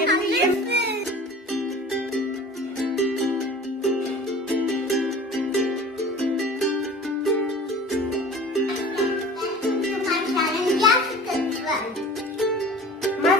My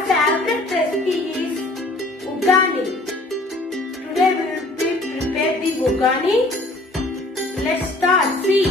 favorite recipe is Uggani. Today we will prepare the Uggani. Let's start. See.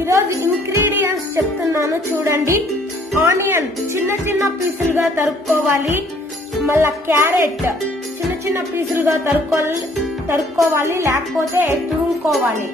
ఈరోజు ingredients చెప్తున్నాను చూడండి. Onion చిన్న చిన్న పీసులుగా తరుక్కోవాలి. మళ్ళా క్యారెట్ చిన్న చిన్న పీసులుగా తరుక్కోవాలి, లేకపోతే తురుముకోవాలి.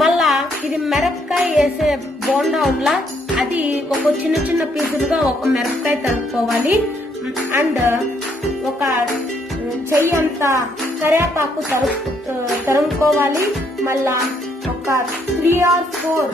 మళ్ళా ఇది మిరపకాయ వేసే బోండా ఉండ్లా, అది ఒక చిన్న చిన్న పీసులుగా ఒక మిరపకాయ తరుక్కోవాలి. అండ్ ఒక చెయ్యి అంత కరివేపాకు తరుముకోవాలి. మళ్ళా ఒక 3 or 4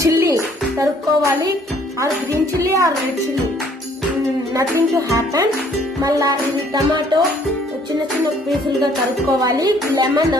చిల్లీ తరుక్కోవాలి. Or green chilli or red chilli, nothing to happen. మళ్ళా ఇది టమాటో చిన్న చిన్న పీసులుగా తరుక్కోవాలి. లెమన్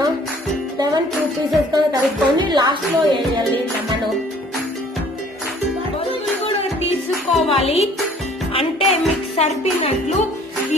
2 పీసెస్ గా తరుక్కొని లాస్ట్ లో వేయాలి లెమన్. బొరుగులు కూడా తీసుకోవాలి, అంటే మీకు సరిపోయినట్లు.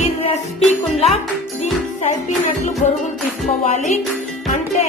ఈ రెసిపీకుల్లా దీనికి సరిపోయినట్లు బొరుగులు తీసుకోవాలి. అంటే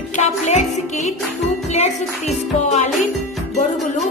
ఇట్లా ప్లేట్స్ కి 2 plates తీసుకోవాలి బొరుగులు.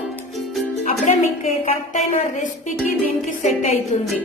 అప్పుడే మీకు కరెక్ట్ అయిన రెసిపీకి దీనికి సెట్ అవుతుంది.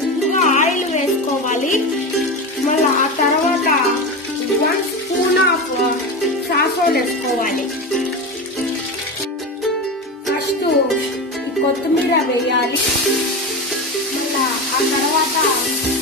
ముందుగా ఆయిల్ వేసుకోవాలి. మళ్ళీ ఆ తర్వాత 1 spoon ఆఫ్ సాసోల్ వేసుకోవాలి. ఫస్ట్ కొత్తిమీర వేయాలి. మళ్ళా ఆ తర్వాత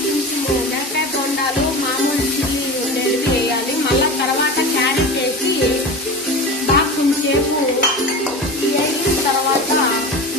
కొంచెం మిరపకాయ బొండాలు మామూలు చిల్లీ ఉండేవి వేయాలి. మళ్ళా తర్వాత క్యారెట్ వేసి బాగా కొంచెంసేపు వేగిన తర్వాత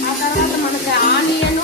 ఆ తర్వాత మనకి ఆనియన్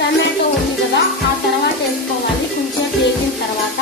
టమాటో ఉంది కదా, ఆ తర్వాత వేసుకోవాలి. కొంచెం వేగిన తర్వాత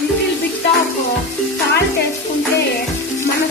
లిటిల్ బిట్ ఆఫ్ సాల్ట్ వేసుకుంటే మనం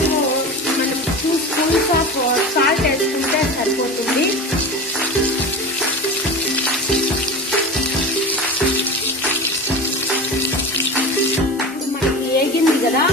2 spoons ఆఫ్ సాల్ట్ వేసుకుంటే సరిపోతుంది. మనకి వేగింది కదా,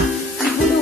ఇప్పుడు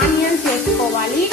ఆనియన్స్ వేసుకోవాలి.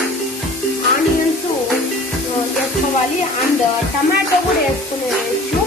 అండ్ టమాటో కూడా వేసుకునేవచ్చు,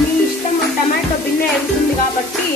మీ ఇష్టం. టమాటో బిన్న వేస్తుంది కాబట్టి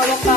ఒక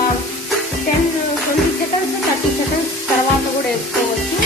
20 seconds 30 seconds తర్వాత కూడా వేసుకోవచ్చు.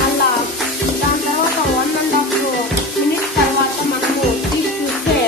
మళ్ళా దాని తర్వాత 1.5 minutes తర్వాత మనము తీసి చూస్తే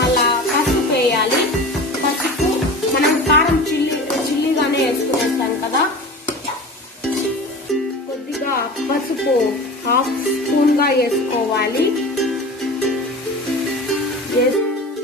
మళ్ళా పసుపు వేయాలి. పసుపు మనం కారం చిల్లీగానే వేసుకునేస్తాం కదా, కొద్దిగా పసుపు 1/2 spoon గా వేసుకోవాలి.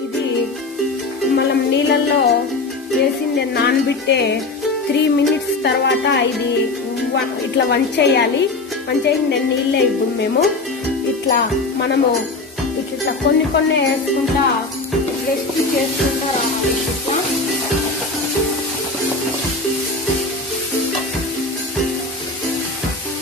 ఇది మనం నీళ్ళల్లో వేసింది నానబెట్టే 3 minutes తర్వాత ఇది ఇట్లా వంచేయాలి. వంచేసి నీళ్ళే ఇప్పుడు మేము మనము ఇట్లా కొన్ని వేసుకుంటా రెసిపీ చేసుకుంటా రావాలి.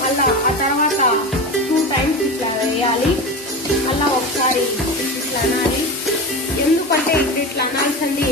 మళ్ళా ఆ తర్వాత 2 times ఇట్లా వేయాలి. మళ్ళా ఒకసారి ఇట్లా అనాలి. ఎందుకంటే ఇట్లా అనాల్సింది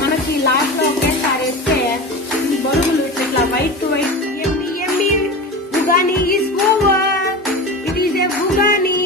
మనకి లాస్ట్ లో ఒకేసారి వేస్తే ఈ బొరుగులు ఇట్లా వైట్ టు వైట్. ఎమ్మి ఉగాని is over. It is a ఉగాని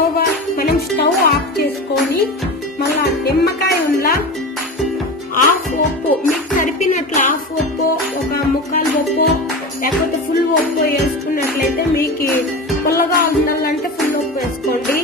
ఓవర్. మనం స్టవ్ ఆఫ్ చేసుకొని మళ్ళా నిమ్మకాయ ఉందా, 1/2 ఉప్పు మీకు సరిపోయినట్లు 1/2 ఉప్పు, ఒక 1/4 ఉప్పు, లేకపోతే ఫుల్ ఉప్పు వేసుకున్నట్లయితే మీకు పుల్లగా ఉండాలంటే ఫుల్ ఉప్పు వేసుకోండి.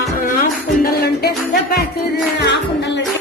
1/2 ఉండాలంటే 1/2 ఉండాలంటే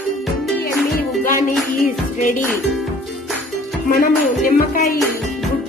ఎమ్మి ఉగాని ఈజ్ రెడీ. మనము నిమ్మకాయ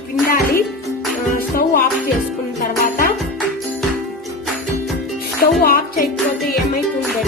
పిండాలి. స్టవ్ ఆఫ్ చేసుకున్న తర్వాత, స్టవ్ ఆఫ్ చేయకపోతే ఏమైతుంది?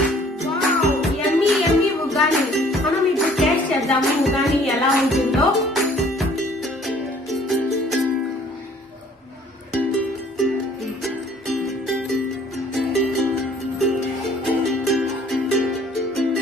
ఎమ్మి ఉగాని. మనం ఇప్పుడు టేస్ట్ చేద్దాము ఉగాని ఎలా ఉంటుందో.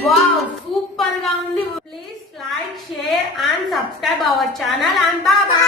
వావ్, సూపర్ గా ఉంది. Please like, share and subscribe our channel and bye bye.